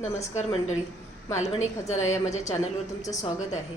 नमस्कार मंडळी, मालवणी खजाना या माझ्या चॅनलवर तुमचं स्वागत आहे।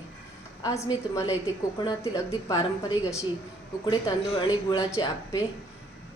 आज मी तुम्हाला इथे कोकणातील अगदी पारंपरिक अशी उकडे तांदूळ आणि गुळाचे आप्पे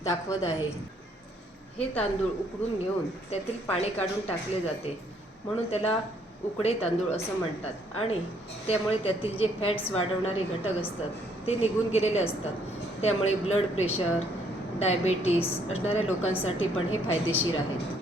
दाखवत आहे। हे तांदूळ उकडून घेऊन त्यातील पाणी काढून टाकले जाते, म्हणून त्याला उकडे तांदूळ असं म्हणतात। आणि त्यामुळे त्यातील जे फॅट्स वाढवणारे घटक असतात ते निघून गेलेले असतात। त्यामुळे ब्लड प्रेशर, डायबिटीस असणाऱ्या लोकांसाठी पण हे फायदेशीर आहेत।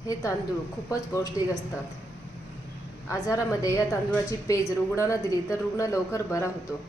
हे तांदूळ खूपच पौष्टिक असतात। आजारामध्ये या तांदूळाची पेज रुग्णांना दिली तर रुग्ण लवकर बरा होतो।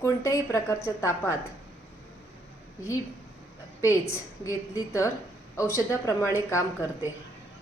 कोणत्याही प्रकारच्या तापात ही पेज घेतली तर औषधाप्रमाणे काम करते।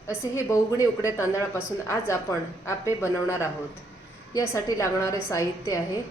असे हे बहुगुणी उकड्या तांदळापासून आज आपण आप्पे बनवणार आहोत। यासाठी लागणारे साहित्य आहे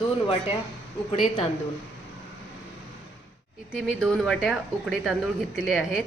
2 वाट्या उकडे तांदूळ। इथे मी 2 वाट्या उकडे तांदूळ घेतलेले आहेत।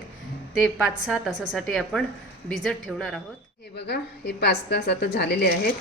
ते 5-6 तासासाठी आपण भिजत ठेवणार आहोत। हे बघा, हे 5 तास आता झालेले आहेत।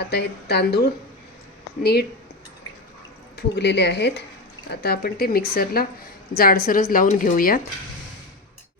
आता हे तांदूळ नीट फुगलेले आहेत। आता आपण ते मिक्सरला जाडसरच लावून घेऊयात।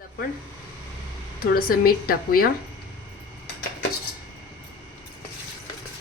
आपण थोडंसं मीठ टाकूया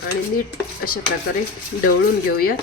आणि नीट अशा प्रकारे ढवळून घेऊया।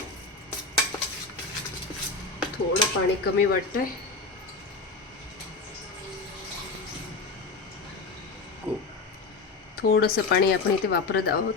थोडं पाणी कमी वाटतंय। थोडंसं पाणी आपण इथे वापरत आहोत।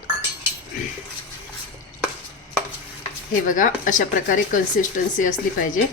हे बघा, अशा प्रकारे कन्सिस्टन्सी असली पाहिजे।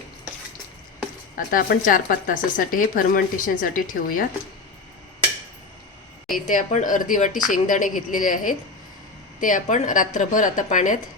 आता आपण 4-5 तासासाठी हे फर्मेंटेशनसाठी ठेवूयात। इथे आपण अर्धी वाटी शेंगदाणे घेतलेले आहेत। ते आपण रात्रभर आता पाण्यात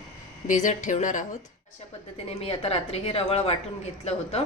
भिजत ठेवणार आहोत। अशा पद्धतीने मी आता रात्री हे रवाळ वाटून घेतलं होतं।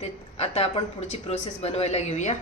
ते आता आपण पुढची प्रोसेस बनवायला घेऊया।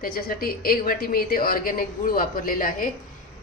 त्याच्यासाठी 1 वाटी मी इथे ऑर्गॅनिक गूळ वापरलेला आहे,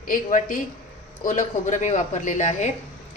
1 वाटी ओलं खोबरं मी वापरलेलं आहे,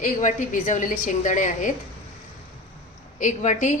1 वाटी भिजवलेले शेंगदाणे आहेत, 1 वाटी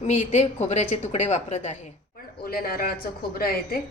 मी इथे खोबऱ्याचे तुकडे वापरत आहे। पण ओल्या नारळाचं खोबरं आहे ते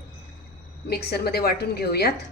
मिक्सरमध्ये वाटून घेऊयात।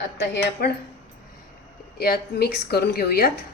आता हे आपण यात मिक्स करून घेऊयात।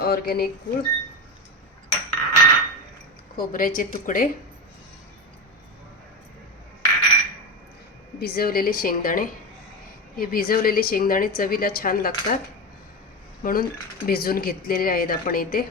ऑर्गॅनिक गूळ, खोबऱ्याचे तुकडे, भिजवलेले शेंगदाणे। हे भिजवलेले शेंगदाणे चवीला छान लागतात, म्हणून भिजवून घेतलेले आहेत आपण इथे।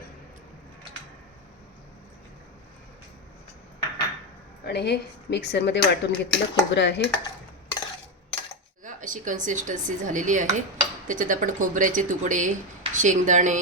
आणि हे मिक्सरमध्ये वाटून घेतलेलं खोबरं आहे। बघा, अशी कन्सिस्टन्सी झालेली आहे। त्याच्यात आपण खोबऱ्याचे तुकडे, शेंगदाणे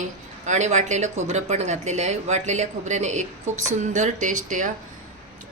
आणि वाटलेलं खोबरं पण घातलेलं आहे। वाटलेल्या खोबऱ्याने एक खूप सुंदर टेस्ट या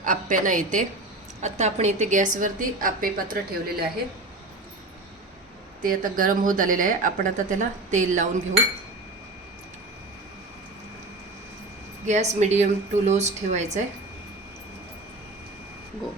आप्प्यांना येते। आता आपण इथे गॅसवरती आप्पे पात्र ठेवलेले आहे। ते आता गरम होत आलेले आहे। आपण आता त्याला तेल लावून घेऊ। गॅस मीडियम टू लोच ठेवायचा आहे। हो,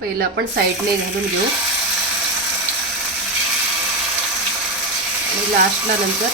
पहिलं आपण साईडने घालून घेऊ आणि लास्टला नंतर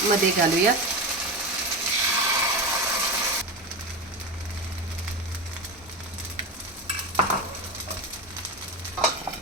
मध्ये घालूया।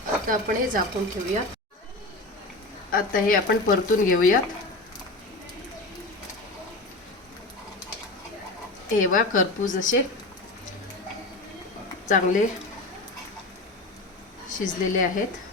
आता आपण हे झाकून ठेवूया। आता हे आपण परतून घेऊयात। हे खरपूस असे चांगले शिजलेले आहेत।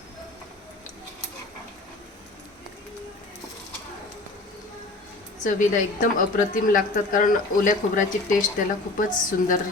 चवीला एकदम अप्रतिम लागतात, कारण ओल्या खोबऱ्याची टेस्ट त्याला खूपच सुंदर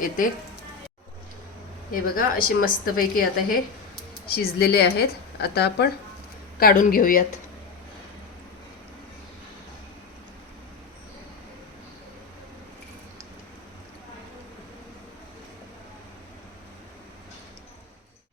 येते। हे बघा, असे मस्तपैकी आता हे शिजलेले आहेत। आता आपण काढून घेऊयात।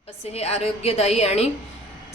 असे हे आरोग्यदायी आणि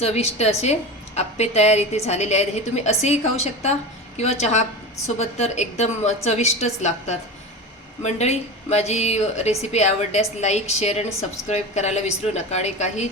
चविष्ट असे आप्पे तयार इथे झालेले आहेत। हे तुम्ही असेही खाऊ शकता किंवा चहा सोबत तर एकदम चविष्टच लागतात। मंडळी, माझी रेसिपी आवडल्यास लाईक, शेअर आणि सबस्क्राईब करायला विसरू नका। आणि काही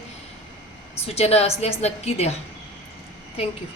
सूचना असल्यास नक्की द्या। थँक्यू।